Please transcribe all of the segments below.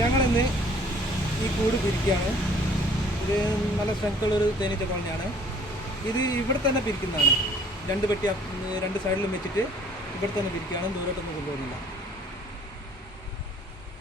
ഞങ്ങളിന്ന് ഈ കൂട് പിരിക്കുകയാണ്. ഇത് നല്ല സ്ട്രെങ്ത്തുള്ളൊരു തേനീച്ച കോളനിയാണ്. ഇത് ഇവിടെ തന്നെ പിരിക്കുന്നതാണ്. രണ്ട് പെട്ടി രണ്ട് സൈഡിലും വെച്ചിട്ട് ഇവിടെ തന്നെ പിരിക്കുകയാണ്. ദൂരോട്ടൊന്നും കൊണ്ടുപോകുന്നില്ല.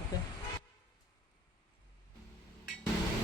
ഓക്കെ,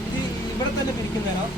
ഇത് ഇവിടെ തന്നെ പിരിക്കുന്നതാണ്.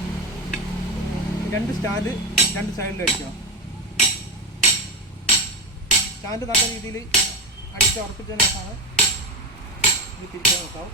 രണ്ട് സ്റ്റാൻഡ് രണ്ട് സൈഡിൽ അടിക്കണം. സ്റ്റാൻഡ് നല്ല രീതിയിൽ അടിച്ച് ഉറപ്പിച്ചതിന് ശേഷമാണ് ഇത് തിരിക്കാൻ നോക്കാം.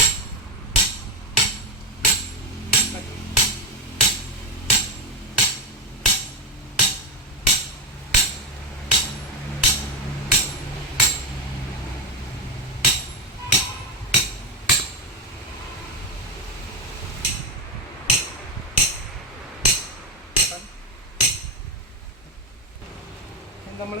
നമ്മൾ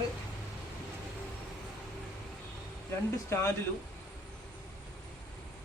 രണ്ട് സ്റ്റാൻഡിലും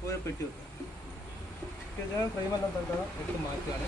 ഓരോ പെട്ടി വെക്കുക. ഫ്രെയിമെല്ലാം തന്നെ എടുത്ത് മാറ്റുകയാണ്.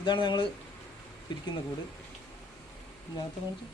ഇതാണ് ഞങ്ങൾ പിരിക്കുന്ന കൂട്. ഇതിനകത്ത് കാണിച്ചു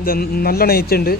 ഇത് നല്ലോണം ഈച്ചുണ്ട്.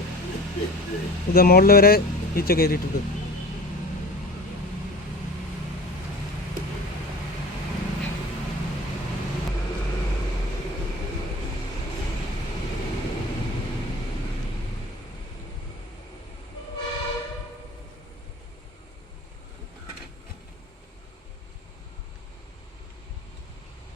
ഇത് മുകളിൽ വരെ ഈച്ച കയറിയിട്ടുണ്ട്.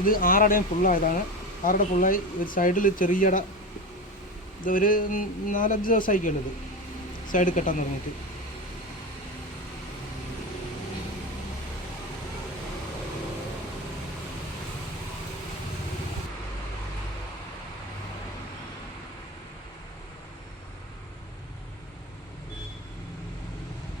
ഇത് 6 അടയും ഫുള്ളായതാണ്. 6 അട ഫുള്ളായി. ഒരു സൈഡിൽ ചെറിയ അട ഇത് ഒരു 4-5 ദിവസമായിക്കുള്ളത് സൈഡ് കെട്ടാൻ തുടങ്ങിയിട്ട്.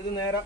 ഇത് നേരെ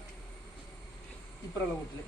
ഇപ്പുറമുള്ള വീട്ടിൽ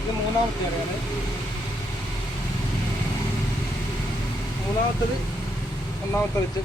ഇത് മൂന്നാമത്തെ അറിയാണ്. മൂന്നാമത്തത് ഒന്നാമത്തെ വെച്ച്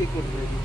ഈ കൂട്ടിലേക്ക്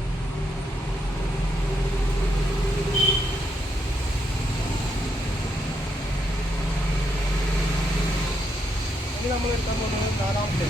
ഇനി നമ്മൾ എടുക്കാൻ പോകുന്നത് 4ാമത്തെ.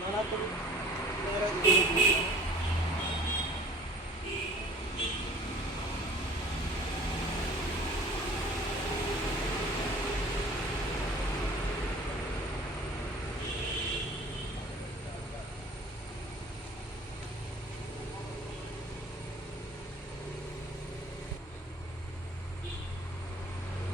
നാലാമത്തത് നേരെ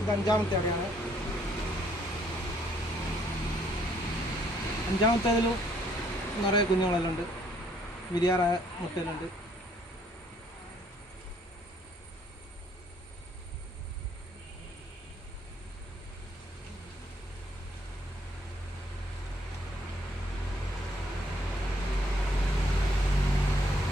ഇത് 5ാമത്തെ അടയാണ്. 5ാമത്തേതിലും നിറയെ കുഞ്ഞുങ്ങളെല്ലാം ഉണ്ട്. വിരിയാറായ മുട്ടയിലുണ്ട്.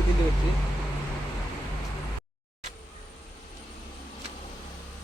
ഇതിൽ വെച്ച്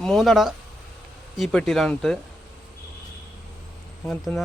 3 അട ഈ പെട്ടിയിലാണിട്ട്. അങ്ങനെ തന്നെ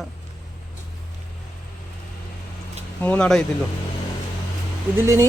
3 അട ഇതിലും. ഇതിലിനി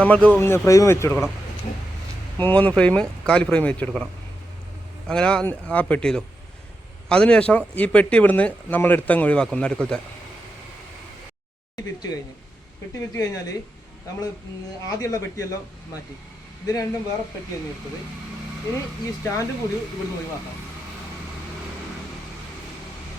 നമുക്ക് ഫ്രെയിം വെച്ച് കൊടുക്കണം. 3 ഫ്രെയിം 4 ഫ്രെയിം വെച്ച് കൊടുക്കണം. അങ്ങനെ ആ പെട്ടിയിലും. അതിനുശേഷം ഈ പെട്ടി ഇവിടുന്ന് നമ്മൾ എടുത്തങ്ങ് ഒഴിവാക്കും. നടുക്കത്തെ പെട്ടി പിരിച്ചു കഴിഞ്ഞാൽ നമ്മൾ ആദ്യമുള്ള പെട്ടിയെല്ലാം മാറ്റി. ഇതിന് രണ്ടും വേറെ പെട്ടിയാണ് എടുത്തത്. ഇനി ഈ സ്റ്റാൻഡും കൂടി ഇവിടുന്ന് ഒഴിവാക്കാം.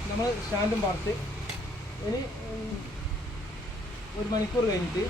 നമ്മൾ സ്റ്റാൻഡും പാർത്ത് ഇനി 1 മണിക്കൂർ കഴിഞ്ഞിട്ട്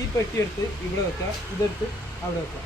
ഈ പെട്ടി എടുത്ത് ഇവിടെ വെക്കുക, ഇതെടുത്ത് അവിടെ വെക്കുക.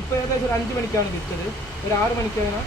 ഇപ്പോൾ ഏകദേശം ഒരു 5 മണിക്കാണ് വിറ്റത്. ഒരു 6 മണിക്കാണ്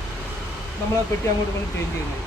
നമ്മൾ ആ പെട്ടി അങ്ങോട്ട് കൊണ്ട് ചേഞ്ച് ചെയ്യുന്നത്.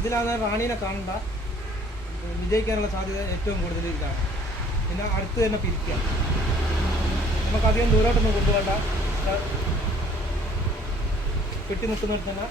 ഇതിലാണ് റാണീനെ കാണണ്ട, വിജയിക്കാനുള്ള സാധ്യത ഏറ്റവും കൂടുതൽ ഇതാണ്. പിന്നെ അടുത്ത് തന്നെ പിരിക്കുക. നമുക്കധികം ദൂരോട്ടൊന്നും കൊണ്ടുപോകണ്ട. പെട്ടി നിൽക്കുന്നിടത്ത് തന്നെ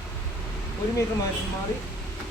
1 മീറ്റർ മാറി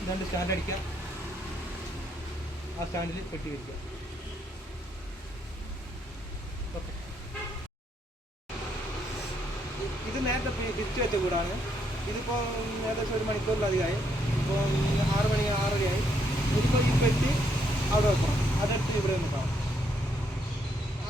2 സ്റ്റാൻഡ് അടിക്കാം. ആ സ്റ്റാൻഡിൽ പെട്ടി വിരിക്കുക. ഓക്കെ, ഇത് നേരത്തെ തിരിച്ചു വെച്ച കൂടാണ്. ഇതിപ്പോൾ ഏകദേശം 1 മണിക്കൂറിലധികമായി. ഇപ്പോൾ 6 മണി 6:30 ഇതിപ്പോൾ ഈ പെട്ടി അവിടെ വെക്കണം, അതെടുത്ത് ഇവിടെ നിൽക്കണം.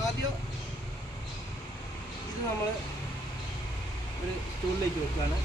ആദ്യം ഇത് നമ്മൾ ഒരു സ്റ്റൂളിലേക്ക് വെക്കുകയാണ്.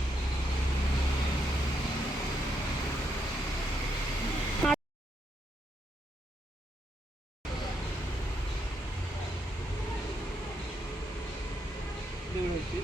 ഇതിവിടെ വെച്ച്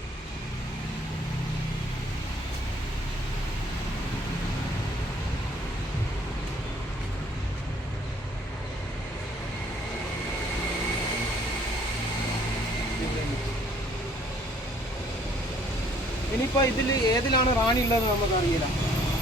ഇനിയിപ്പോൾ ഇതിൽ ഏതിലാണ് റാണി ഉള്ളത് നമുക്കറിയില്ല.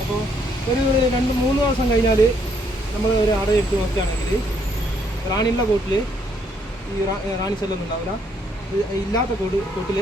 അപ്പോൾ ഒരു 2-3 ദിവസം കഴിഞ്ഞാൽ നമ്മൾ ഒരു അടയെടുത്ത് നോക്കുകയാണെങ്കിൽ റാണിയുള്ള കൂട്ടിൽ ഈ റാണി സെല്ലൊന്നും ഉണ്ടാവില്ല. ഇല്ലാത്ത കൂട്ടിൽ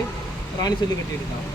റാണി സെല്ല് കെട്ടിയിട്ടുണ്ടാവും.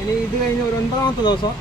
ഇനി ഇത് കഴിഞ്ഞ് ഒരു 9ാമത്തെ ദിവസം,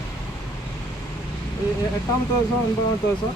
8ാമത്തെ ദിവസം 9ാമത്തെ ദിവസം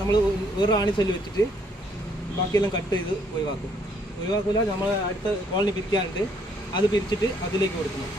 നമ്മൾ ഒരു റാണി സെല്ല് വെച്ചിട്ട് ബാക്കിയെല്ലാം കട്ട് ചെയ്ത് ഒഴിവാക്കില്ല. നമ്മൾ അടുത്ത കോളനി പിരിക്കാനുണ്ട്, അത് പിരിച്ചിട്ട് അതിലേക്ക് കൊടുക്കണം.